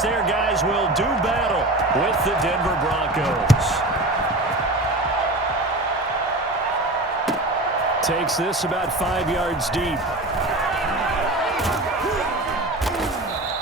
These there guys will do battle with the Denver Broncos. Takes this about 5 yards deep.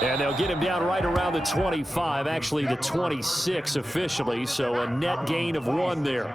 And they'll get him down right around the 25, actually the 26 officially, so a net gain of 1 there.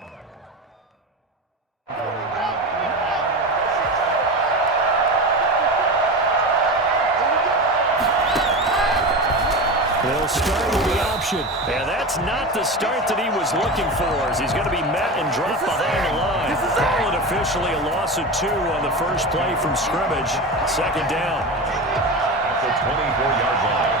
They'll start with the option. And that's not the start that he was looking for, as he's going to be met and dropped behind the line. Call it officially a loss of 2 on the first play from scrimmage. Second down. At the 24-yard line.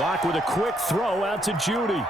Locke with a quick throw out to Judy.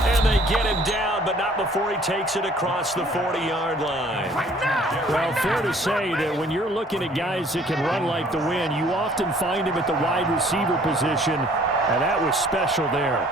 And they get him down, but not before he takes it across the 40-yard line. Well, fair to say that when you're looking at guys that can run like the wind, you often find him at the wide receiver position, and that was special there.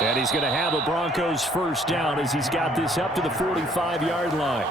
And he's going to have a Broncos first down as he's got this up to the 45-yard line.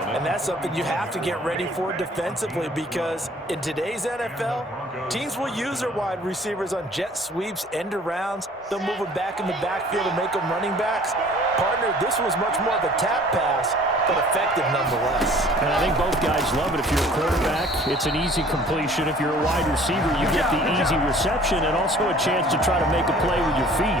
And that's something you have to get ready for defensively, because in today's NFL, teams will use their wide receivers on jet sweeps, end arounds. They'll move them back in the backfield and make them running backs. Partner, this was much more of a tap pass, but effective nonetheless. And I think both guys love it. If you're a quarterback, it's an easy completion. If you're a wide receiver, you get the easy reception and also a chance to try to make a play with your feet.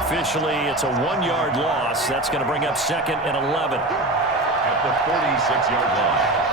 Officially, it's a 1-yard loss. That's going to bring up 2nd and 11. At the 46-yard line.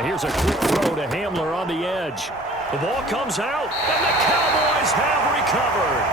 Here's a quick throw to Hamler on the edge. The ball comes out, and the Cowboys have recovered.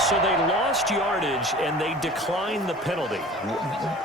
So they lost yardage, and they declined the penalty.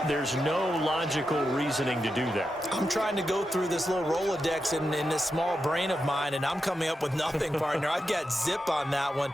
There's no logical reasoning to do that. I'm trying to go through this little Rolodex in this small brain of mine, and I'm coming up with nothing, partner. I've got zip on that one.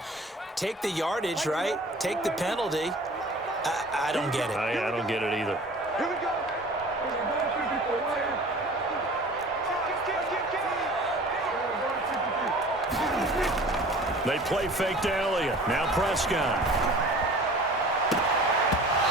Take the yardage, right? Take the penalty. I don't get it. I don't get it either. Here we go. They play fake to Elliott. Now Prescott.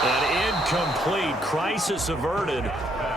An incomplete. Crisis averted.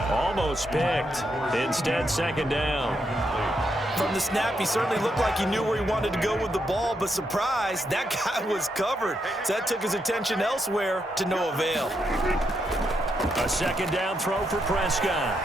Almost picked. Instead, 2nd down. From the snap, he certainly looked like he knew where he wanted to go with the ball, but surprise, that guy was covered. So that took his attention elsewhere to no avail. A 2nd down throw for Prescott.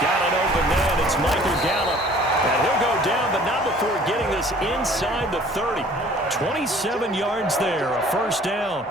Got an open man. It's Michael Gallup. And he'll go down, but not before getting this inside the 30. 27 yards there, a first down.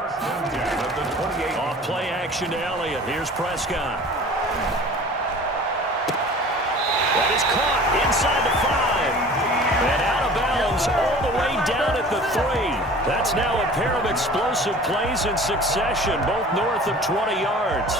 Off play action to Elliott. Here's Prescott. That is caught inside the 5. And out of bounds all the way down at the 3. That's now a pair of explosive plays in succession, both north of 20 yards.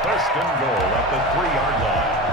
First and goal at the 3-yard line.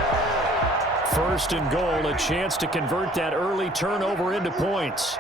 First and goal, a chance to convert that early turnover into points.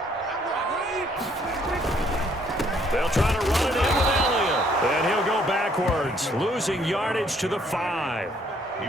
They'll try to run it in with Elliott. And he'll go backwards, losing yardage to the 5.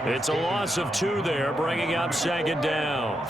It's a loss of 2 there, bringing up 2nd down.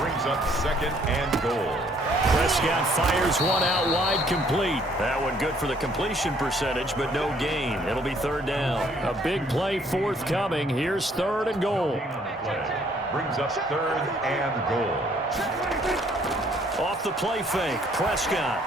Brings up 2nd and goal. Prescott fires one out wide, complete. That one good for the completion percentage, but no gain. It'll be 3rd down. A big play forthcoming. Here's 3rd and goal. Brings up 3rd and goal. Off the play fake, Prescott.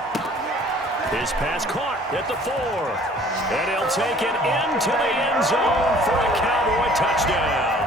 His pass caught at the 4. And he'll take it into the end zone for a Cowboy touchdown.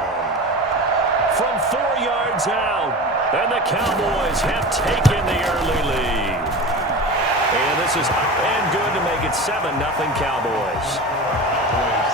From 4 yards out, and the Cowboys have taken the early lead. And this is up and good to make it 7-0 Cowboys.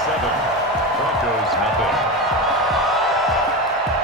7, Broncos nothing.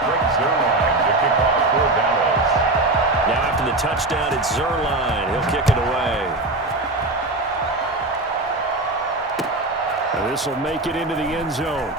Greg Zuerlein to kick off for Dallas. Now after the touchdown, it's Zuerlein. He'll kick it away. And this will make it into the end zone.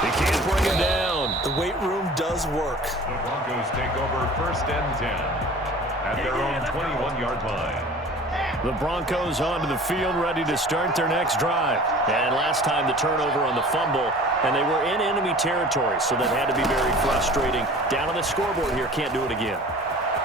He can't bring him down. The weight room does work. The Broncos take over 1st and 10 at their own 21-yard line. The Broncos onto the field, ready to start their next drive. And last time the turnover on the fumble, and they were in enemy territory, so that had to be very frustrating. Down on the scoreboard here, can't do it again.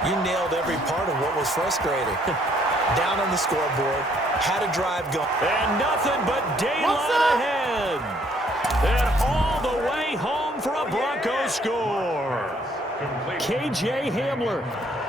You nailed every part of what was frustrating. Down on the scoreboard, had a drive going. And nothing but daylight ahead. And all the way home for a Broncos score. K.J. Hamler,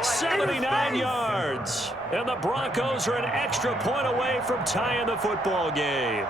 79 yards. And the Broncos are an extra point away from tying the football game.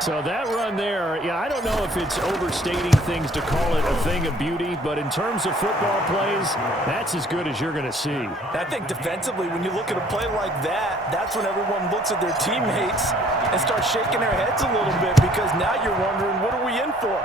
So that run there, yeah, I don't know if it's overstating things to call it a thing of beauty, but in terms of football plays, that's as good as you're going to see. I think defensively, when you look at a play like that, that's when everyone looks at their teammates and starts shaking their heads a little bit, because now you're wondering, what are we in for?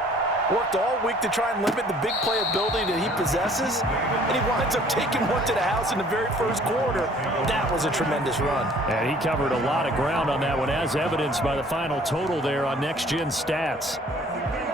Worked all week to try and limit the big playability that he possesses, and he winds up taking one to the house in the very first quarter. That was a tremendous run. And he covered a lot of ground on that one, as evidenced by the final total there on Next Gen Stats.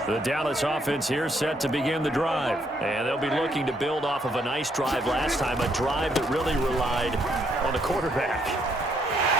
The Dallas offense here set to begin the drive, and they'll be looking to build off of a nice drive last time, a drive that really relied on the quarterback.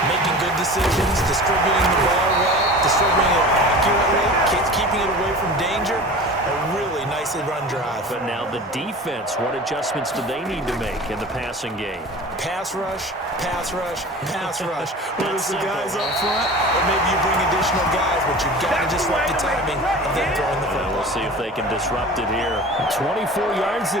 Making good decisions, distributing the ball well, distributing it accurately, keeping it away from danger. A really nicely run drive. But now the defense, what adjustments do they need to make in the passing game? Pass rush, pass rush, pass rush. Whether it's the guys up front, or maybe you bring additional guys, but you've got to disrupt the timing of them throwing the football. We'll see if they can disrupt it here. 24 yards the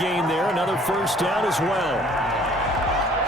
gain there, another first down as well.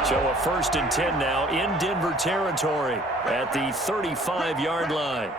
So a 1st and 10 now in Denver territory at the 35-yard line.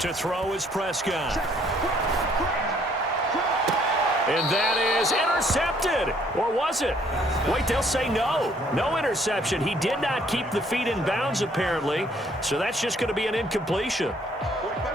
To throw is Prescott. And that is intercepted. Or was it? Wait, they'll say no. No interception. He did not keep the feet in bounds, apparently. So that's just going to be an incompletion.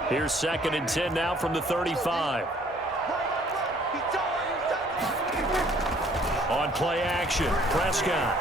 Here's 2nd and 10 now from the 35. On play action, Prescott.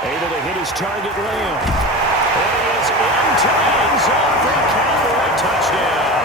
Able to hit his target, Lamb. And he is into the end zone for a Cowboy touchdown.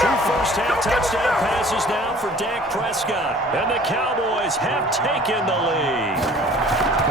2 first-half touchdown passes now for Dak Prescott. And the Cowboys have taken the lead.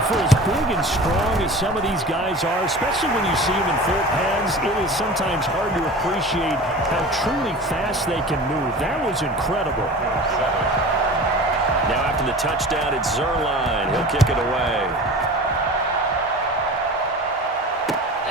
For as big and strong as some of these guys are, especially when you see them in full pads, it is sometimes hard to appreciate how truly fast they can move. That was incredible. Now after the touchdown, it's Zerline. He'll kick it away.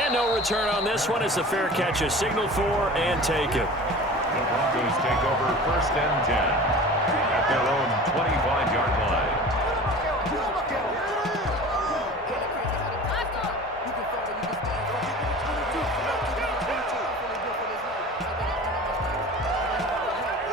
And no return on this one as the fair catch is signaled for and taken. The Broncos take over 1st and 10 at their own 25-yard line.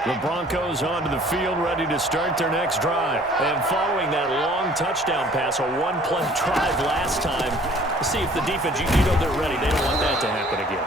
The Broncos onto the field, ready to start their next drive. And following that long touchdown pass, a one-play drive last time, see if the defense, you know they're ready. They don't want that to happen again.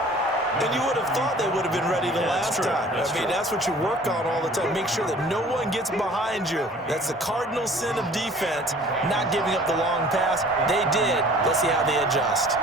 And you would have thought they would have been ready the last time. That's what you work on all the time. Make sure that no one gets behind you. That's the cardinal sin of defense, not giving up the long pass. They did. Let's see how they adjust.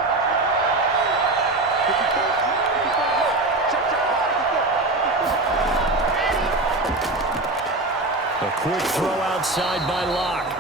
A quick throw outside by Locke.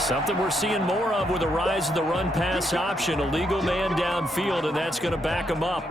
Something we're seeing more of with the rise of the run-pass option. A legal man downfield, and that's going to back him up.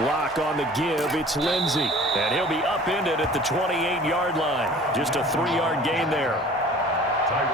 Locke on the give, it's Lindsey. And he'll be upended at the 28-yard line. Just a 3-yard gain there.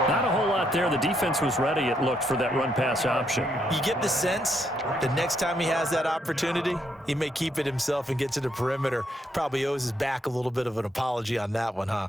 Not a whole lot there. The defense was ready, it looked, for that run-pass option. You get the sense that next time he has that opportunity, he may keep it himself and get to the perimeter. Probably owes his back a little bit of an apology on that one, huh?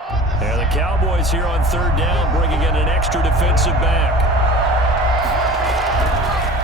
And the Cowboys here on 3rd down, bringing in an extra defensive back.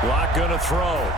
Locke going to throw.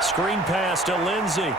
Screen pass to Lindsey.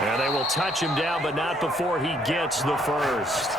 And they will touch him down, but not before he gets the first.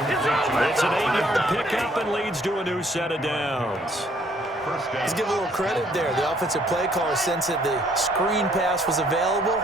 It's an 8-yard pickup and leads to a new set of downs. first down. Let's give a little credit there. The offensive play caller sensed that the screen pass was available.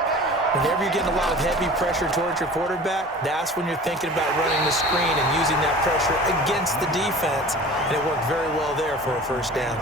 Whenever you're getting a lot of heavy pressure towards your quarterback, that's when you're thinking about running the screen and using that pressure against the defense. And it worked very well there for a first down.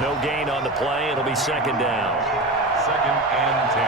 No gain on the play. It'll be second down. Second and 10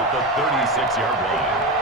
at the 36-yard line.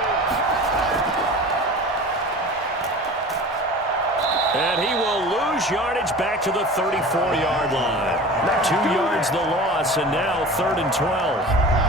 And he will lose yardage back to the 34-yard line. 2 yards the loss, and now 3rd and 12.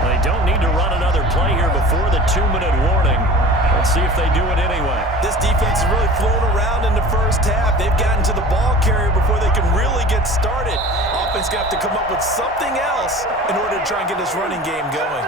They don't need to run another play here before the 2-minute warning. Let's see if they do it anyway. This defense is really flown around in the first half. They've gotten to the ball carrier before they can really get started. Offense got to come up with something else in order to try and get this running game going.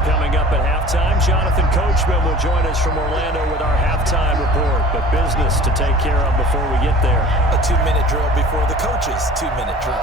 Coming up at halftime, Jonathan Coachman will join us from Orlando with our halftime report. But business to take care of before we get there. A 2-minute drill before the coach's 2-minute drill.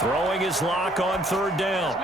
Throwing his lock on 3rd down.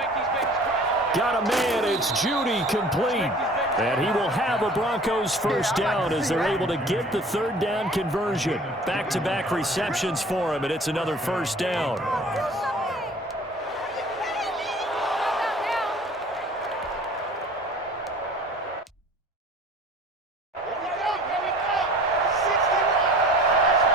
Got a man, it's Judy, complete. And he will have a Broncos first down as they're able to get the 3rd down conversion. Back-to-back receptions for him, and it's another first down.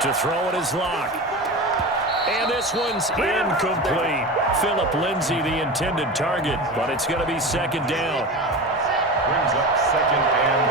To throw it is Locke. And this one's incomplete. Philip Lindsay, the intended target, but it's going to be second down. Brings up second and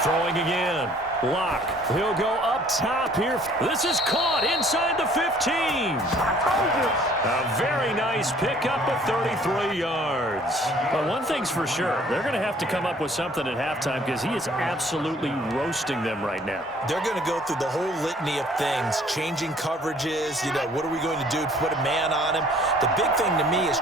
10. Throwing again. Locke. He'll go up top here. This is caught inside the 15. A very nice pickup of 33 yards. But one thing's for sure, they're going to have to come up with something at halftime because he is absolutely roasting them right now. They're going to go through the whole litany of things, changing coverages, what are we going to do to put a man on him? The big thing to me is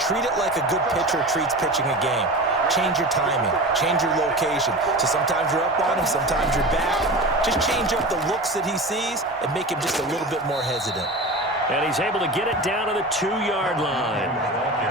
treat it like a good pitcher treats pitching a game. Change your timing, change your location. So sometimes you're up on him, sometimes you're back. Just change up the looks that he sees and make him just a little bit more hesitant. And he's able to get it down to the 2-yard line.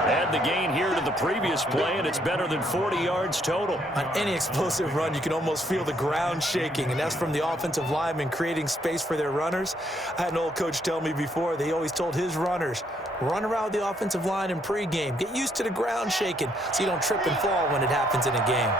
Add the gain here to the previous play, and it's better than 40 yards total. On any explosive run, you can almost feel the ground shaking, and that's from the offensive linemen creating space for their runners. I had an old coach tell me before, they always told his runners, run around the offensive line in pregame. Get used to the ground shaking so you don't trip and fall when it happens in a game.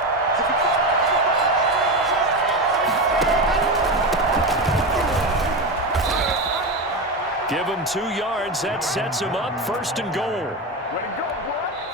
Give him 2 yards. That sets him up. 1st and goal.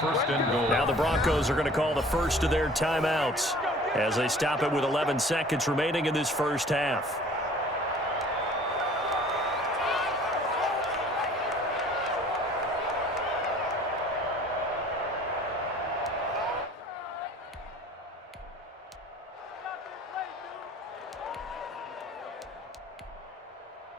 1st and goal. Now the Broncos are going to call the first of their timeouts as they stop it with 11 seconds remaining in this first half.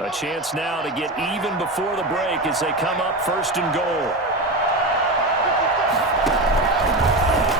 A chance now to get even before the break as they come up 1st and goal.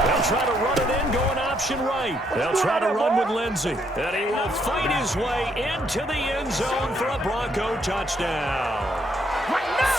They'll try to run it in, going option right. They'll try to run with Lindsay. And he will fight his way into the end zone for a Bronco touchdown.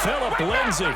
Philip Lindsay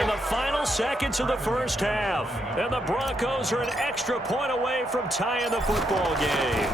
in the final seconds of the first half. And the Broncos are an extra point away from tying the football game.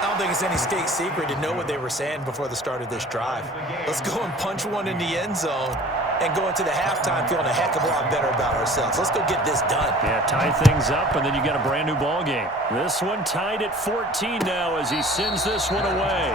I don't think it's any state secret to know what they were saying before the start of this drive. Let's go and punch one in the end zone and go into the halftime feeling a heck of a lot better about ourselves. Let's go get this done. Yeah, tie things up, and then you got a brand new ball game. This one tied at 14 now as he sends this one away.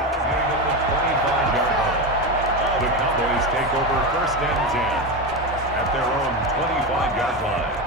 The Cowboys take over 1st and 10 at their own 25-yard line.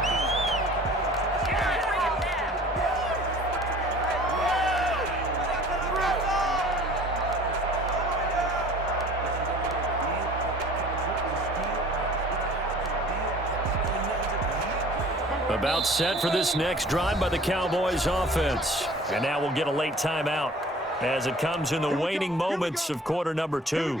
About set for this next drive by the Cowboys offense. And now we'll get a late timeout as it comes in the waning moments of quarter number 2.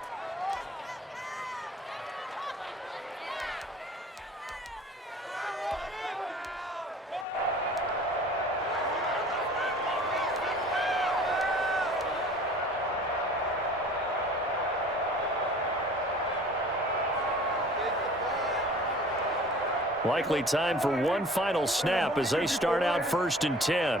Likely time for one final snap as they start out 1st and 10.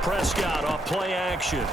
Prescott off play action.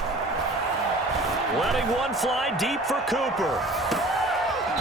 Letting one fly deep for Cooper.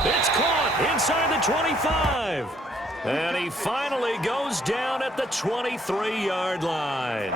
It's caught inside the 25. And he finally goes down at the 23-yard line.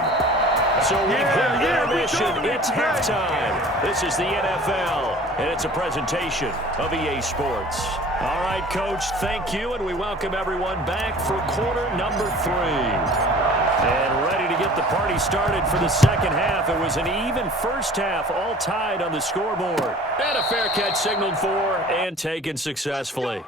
So we've hit intermission. It's halftime. This is the NFL, and it's a presentation of EA Sports. All right, Coach, thank you, and we welcome everyone back for quarter number 3. And ready to get the party started for the second half. It was an even first half, all tied on the scoreboard. And a fair catch signaled for and taken successfully.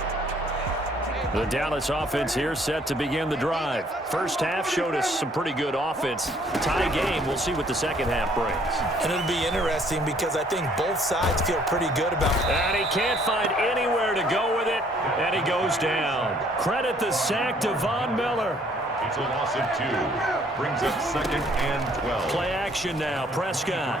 The Dallas offense here set to begin the drive. First half showed us some pretty good offense. Tie game, we'll see what the second half brings. And it'll be interesting because I think both sides feel pretty good about it. And he can't find anywhere to go with it, and he goes down. Credit the sack to Von Miller. It's a loss of 2. Brings up 2nd and 12. Play action now, Prescott.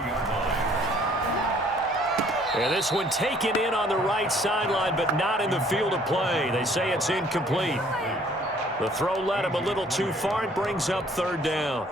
And this one taken in on the right sideline, but not in the field of play. They say it's incomplete. The throw led him a little too far. It brings up 3rd down.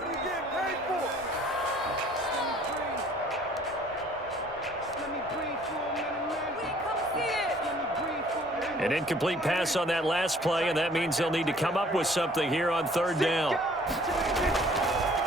An incomplete pass on that last play, and that means they'll need to come up with something here on 3rd down.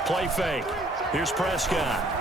Play fake. Here's Prescott.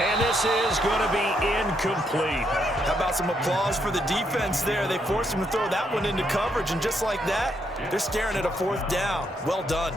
And this is going to be incomplete. How about some applause for the defense there? They forced him to throw that one into coverage, and just like that, they're staring at a 4th down. Well done.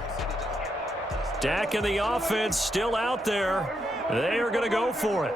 Dak and the offense still out there. They are going to go for it.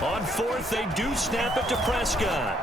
On 4th, they do snap it to Prescott.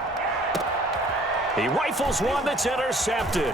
He rifles one that's intercepted.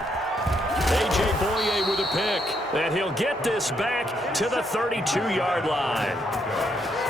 A.J. Boye with a pick, and he'll get this back to the 32-yard line.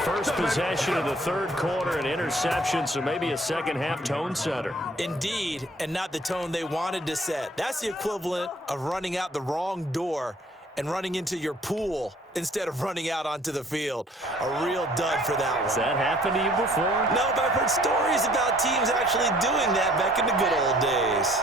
First possession of the 3rd quarter, an interception, so maybe a second-half tone setter. Indeed, and not the tone they wanted to set. That's the equivalent of running out the wrong door and running into your pool instead of running out onto the field. A real dud for that one. Has that happened to you before? No, but I've heard stories about teams actually doing that back in the good old days.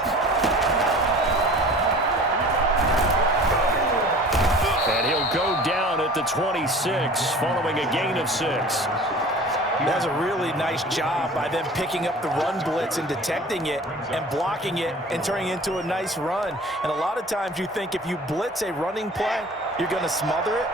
And he'll go down at the 26 following a gain of 6. That's a really nice job by them picking up the run blitz and detecting it and blocking it and turning it into a nice run. And a lot of times you think if you blitz a running play, you're going to smother it.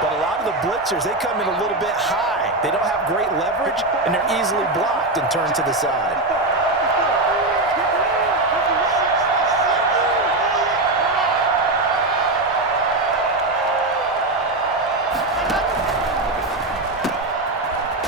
But a lot of the blitzers, they come in a little bit high. They don't have great leverage, and they're easily blocked and turned to the side.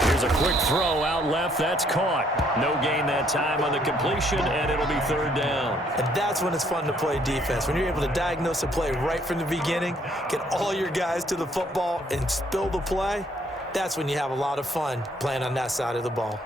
Here's a quick throw out left. That's caught. No gain that time on the completion, and it'll be 3rd down. And that's when it's fun to play defense. When you're able to diagnose a play right from the beginning, get all your guys to the football, and spill the play, that's when you have a lot of fun playing on that side of the ball.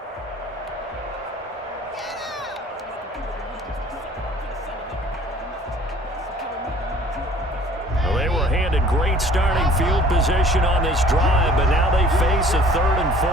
Well, they were handed great starting field position on this drive, but now they face a 3rd and 4.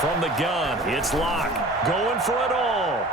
From the gun, it's Locke going for it all.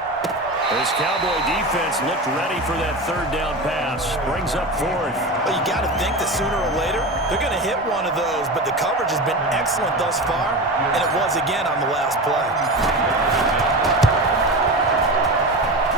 This Cowboy defense looked ready for that 3rd down pass. Brings up 4th. Well, you got to think that sooner or later, they're going to hit one of those, but the coverage has been excellent thus far, and it was again on the last play.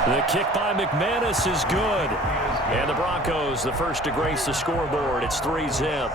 The kick by McManus is good. And the Broncos, the first to grace the scoreboard. It's 3-zip.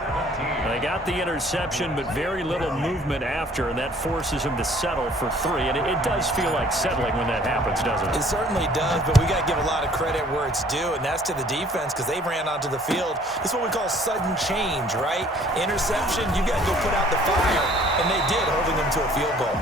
They got the interception, but very little movement after, and that forces him to settle for 3. And it does feel like settling when that happens, doesn't it? It certainly does, but we got to give a lot of credit where it's due, and that's to the defense because they ran onto the field. This is what we call sudden change, right? Interception, you got to go put out the fire, and they did, holding them to a field goal.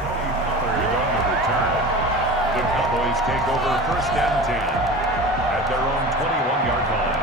The Cowboys take over 1st and 10 at their own 21-yard line.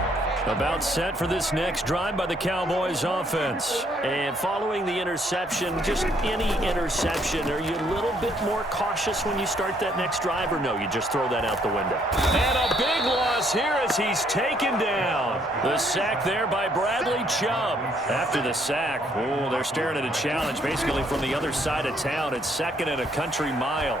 About set for this next drive by the Cowboys offense. And following the interception, just any interception, are you a little bit more cautious when you start that next drive, or no, you just throw that out the window? And a big loss here as he's taken down. The sack there by Bradley Chubb. After the sack, oh, they're staring at a challenge basically from the other side of town. It's 2nd and a country mile.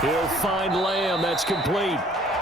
He'll find Lamb. That's complete.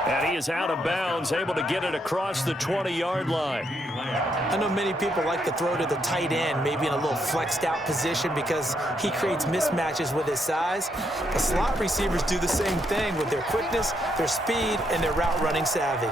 And he is out of bounds, able to get it across the 20-yard line. I know many people like to throw to the tight end, maybe in a little flexed out position because he creates mismatches with his size. The slot receivers do the same thing with their quickness, their speed, and their route running savvy.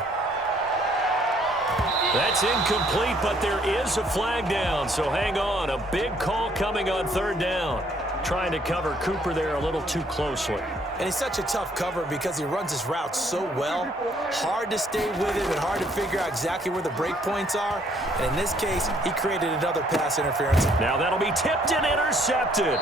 That's incomplete, but there is a flag down, so hang on. A big call coming on 3rd down. Trying to cover Cooper there a little too closely. And he's such a tough cover because he runs his routes so well. Hard to stay with it and hard to figure out exactly where the break points are. And in this case, he created another pass interference. Now that'll be tipped and intercepted.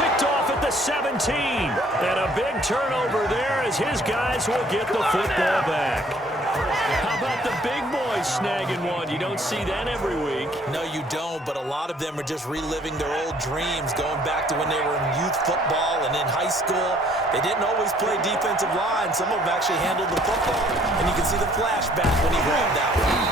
Picked off at the 17. And a big turnover there as his guys will get the football back. How about the big boys snagging one? You don't see that every week. No, you don't, but a lot of them are just reliving their old dreams, going back to when they were in youth football and in high school. They didn't always play defensive line. Some of them actually handled the football, and you can see the flashback when he grabbed that one.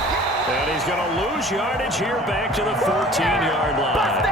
And he's going to lose yardage here back to the 14-yard line.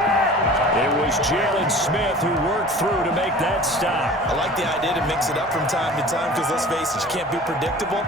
It was Jalen Smith who worked through to make that stop. I like the idea to mix it up from time to time because, let's face it, you can't be predictable.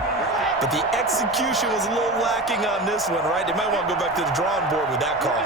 But the execution was a little lacking on this one, right? They might want to go back to the drawing board with that call.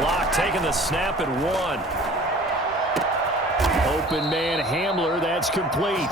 Block taking the snap at 1. Open man Hamler, that's complete.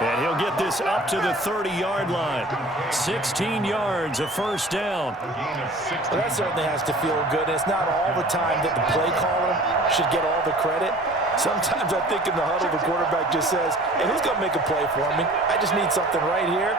And he'll get this up to the 30-yard line. 16 yards, a first down. Well, that certainly has to feel good. It's not all the time that the play caller should get all the credit. Sometimes I think in the huddle, the quarterback just says, hey, who's going to make a play for me? I just need something right here.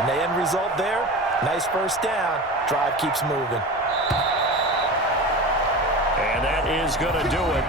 And the end result there, nice first down. Drive keeps moving. And that is going to do it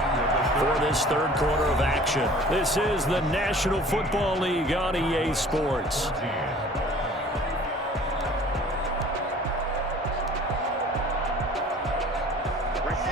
for this 3rd quarter of action. This is the National Football League on EA Sports.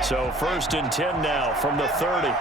So 1st and 10 now from the 30.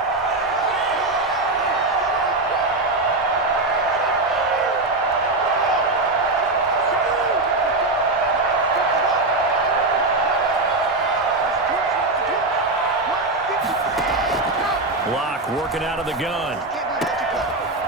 Working out of the gun.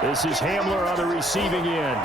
This is Hamler on the receiving end.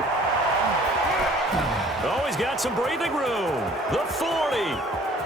Oh, he's got some breathing room. The 40,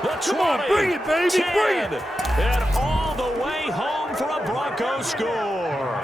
the 20, come on, bring it, baby, 10, bring it. And all the way home for a Broncos score.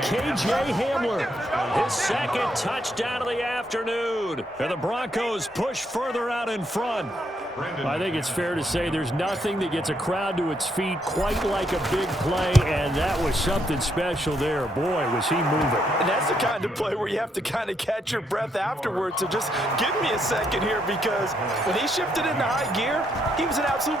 KJ Hamler, his 2nd touchdown of the afternoon. And the Broncos push further out in front. I think it's fair to say there's nothing that gets a crowd to its feet quite like a big play, and that was something special there. Boy, was he moving. And that's the kind of play where you have to kind of catch your breath afterwards. So just give me a second here, because when he shifted into high gear, he was an absolute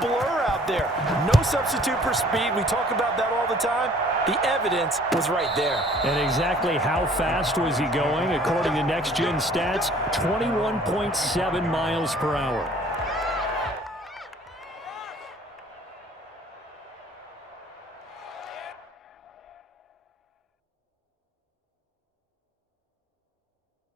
blur out there. No substitute for speed. We talk about that all the time. The evidence was right there. And exactly how fast was he going? According to Next Gen Stats, 21.7 miles per hour.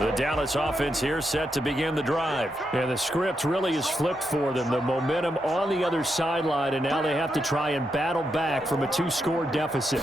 The Dallas offense here set to begin the drive. And the script really is flipped for them. The momentum on the other sideline, and now they have to try and battle back from a 2-score deficit.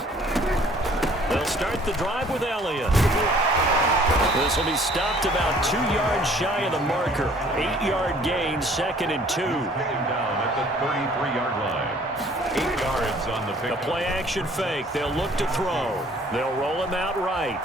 They'll start the drive with Elliott. This will be stopped about 2 yards shy of the marker. 8-yard gain, 2nd and 2. Down at the 33-yard line. 8 yards on the pick. A play-action fake. They'll look to throw. They'll roll him out right.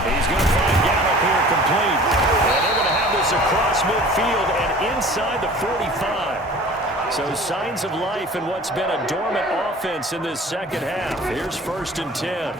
He's going to find Gallup here complete. And they're going to have this across midfield and inside the 45. So signs of life in what's been a dormant offense in this second half. Here's 1st and 10.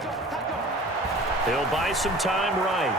He'll buy some time right.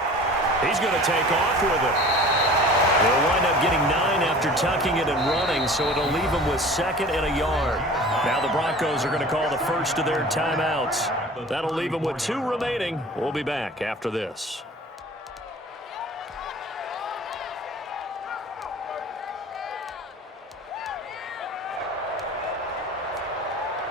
He's going to take off with it. They'll wind up getting 9 after tucking it and running, so it'll leave them with 2nd and a yard. Now the Broncos are going to call the first of their timeouts. That'll leave them with 2 remaining. We'll be back after this.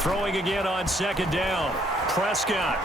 Throwing again on 2nd down. Prescott.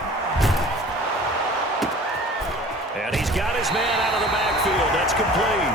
And he's got his man out of the backfield. That's complete.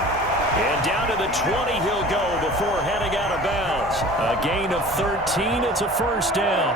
And down to the 20 he'll go before heading out of bounds. A gain of 13. It's a 1st down.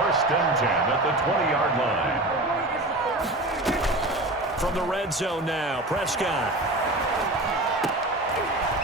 1st and 10 at the 20-yard line. From the red zone now, Prescott.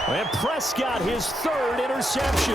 And Prescott, his 3rd interception.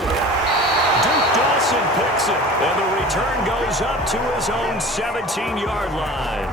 Duke Dawson picks it, and the return goes up to his own 17-yard line.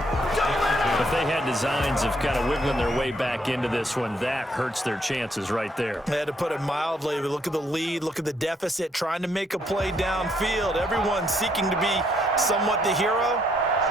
If they had designs of kind of wiggling their way back into this one, that hurts their chances right there. They had to put it mildly. Look at the lead, look at the deficit, trying to make a play downfield. Everyone seeking to be somewhat the hero.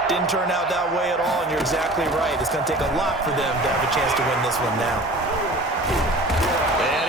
Didn't turn out that way at all, and you're exactly right. It's going to take a lot for them to have a chance to win this one now.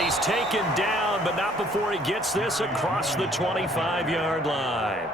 He's taken down, but not before he gets this across the 25-yard line.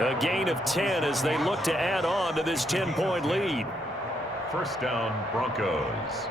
A gain of 10 as they look to add on to this 10-point lead. 1st down, Broncos.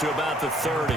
To about the 30.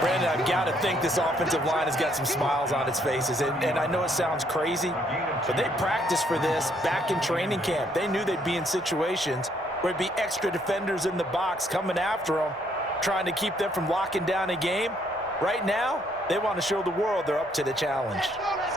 Brandon, I've got to think this offensive line has got some smiles on its faces. And I know it sounds crazy, but they practiced for this back in training camp. They knew they'd be in situations where it'd be extra defenders in the box coming after them, trying to keep them from locking down a game. Right now, they want to show the world they're up to the challenge.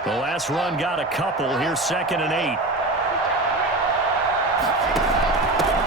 The last run got a couple. Here's 2nd and 8.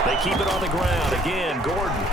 They keep it on the ground. Again, Gordon.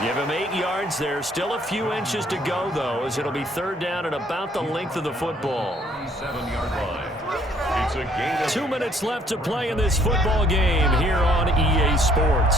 Give him 8 yards there. Still a few inches to go, though, as it'll be 3rd down and about the length of the football. 7-yard line. It's a gain of 2 minutes left to play in this football game here on EA Sports.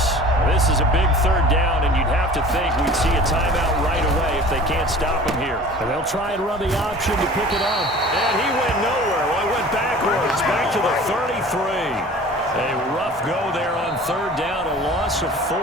This is a big 3rd down, and you'd have to think we'd see a timeout right away if they can't stop him here. And they'll try and run the option to pick it up. And he went nowhere. Well, he went backwards, back to the 33. A rough go there on 3rd down, a loss of 4.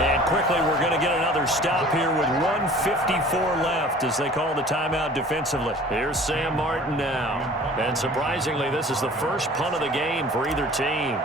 And quickly we're going to get another stop here with 1:54 left as they call the timeout defensively. Here's Sam Martin now. And surprisingly, this is the first punt of the game for either team.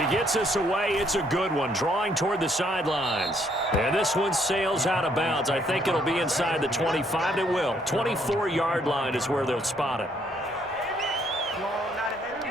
He gets us away. It's a good one, drawing toward the sidelines. And this one sails out of bounds. I think it'll be inside the 25. It will. 24-yard line is where they'll spot it.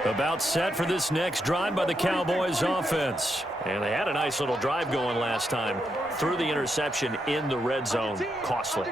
About set for this next drive by the Cowboys offense. And they had a nice little drive going last time. Threw the interception in the red zone. Costly.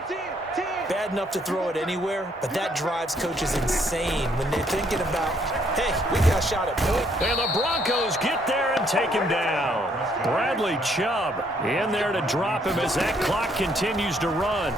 Bad enough to throw it anywhere, but that drives coaches insane when they're thinking about, hey, we got a shot at point. And the Broncos get there and take him down. Bradley Chubb in there to drop him as that clock continues to run.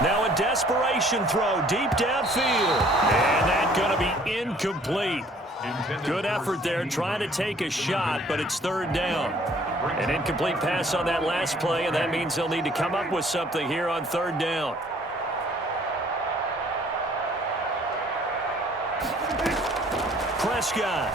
Now a desperation throw deep downfield. And that's going to be incomplete. Good effort there trying to take a shot, but it's 3rd down. An incomplete pass on that last play, and that means they'll need to come up with something here on 3rd down. Prescott.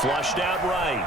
Flushed out right.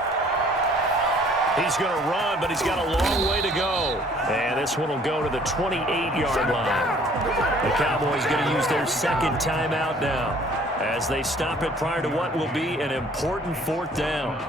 He's going to run, but he's got a long way to go. And this one will go to the 28-yard line. The Cowboys going to use their second timeout now as they stop it prior to what will be an important fourth down.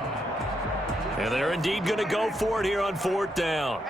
And they're indeed going to go for it here on fourth down.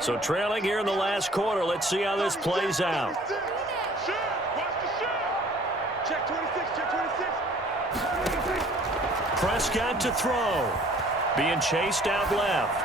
So trailing here in the last quarter, let's see how this plays out. Prescott to throw. Being chased out left.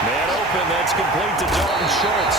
Man open, that's complete to Dalton Schultz.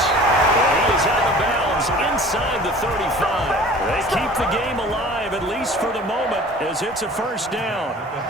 And he is out of bounds inside the 35. They keep the game alive, at least for the moment, as it's a first down. At the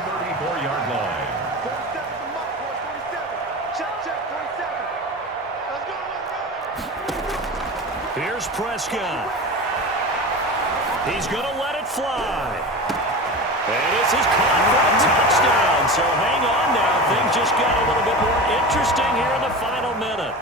34-yard line. Here's Prescott. He's going to let it fly. And this is caught for a touchdown. So hang on now. Things just got a little bit more interesting here in the final minute.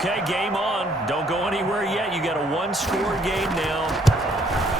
Okay, game on. Don't go anywhere yet. You got a one-score game now.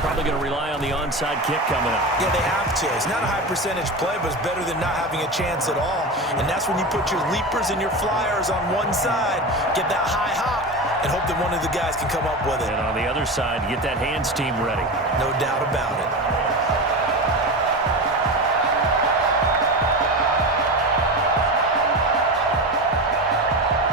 Probably going to rely on the onside kick coming up. Yeah, they have to. It's not a high-percentage play, but it's better than not having a chance at all. And that's when you put your leapers and your flyers on one side, get that high hop, and hope that one of the guys can come up with it. And on the other side, get that hands team ready. No doubt about it.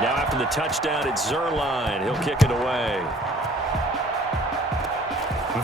Now after the touchdown, it's Zerline. He'll kick it away.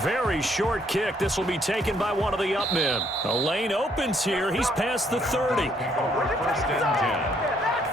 Very short kick. This will be taken by one of the up men. The lane opens here. He's past the 30. First and 10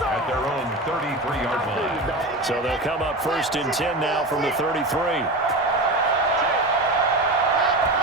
at their own 33-yard line. So they'll come up first and 10 now from the 33.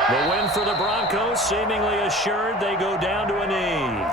The win for the Broncos seemingly assured. They go down to a knee.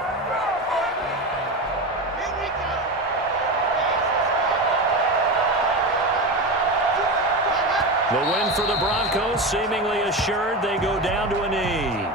The win for the Broncos seemingly assured. They go down to a knee.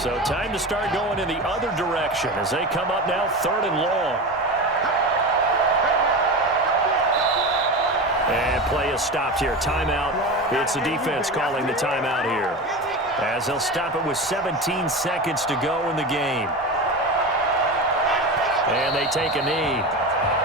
So time to start going in the other direction as they come up now third and long. And play is stopped here. Timeout. It's the defense calling the timeout here as they'll stop it with 17 seconds to go in the game. And they take a knee.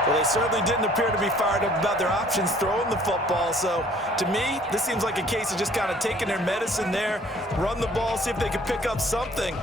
Well, they certainly didn't appear to be fired up about their options throwing the football. So, to me, this seems like a case of just kind of taking their medicine there, run the ball, see if they could pick up something.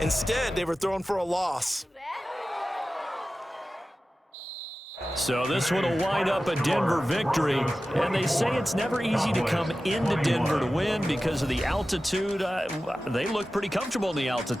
Instead, they were throwing for a loss. So this one will wind up a Denver victory. And they say it's never easy to come into Denver to win because of the altitude. They look pretty comfortable in the altitude.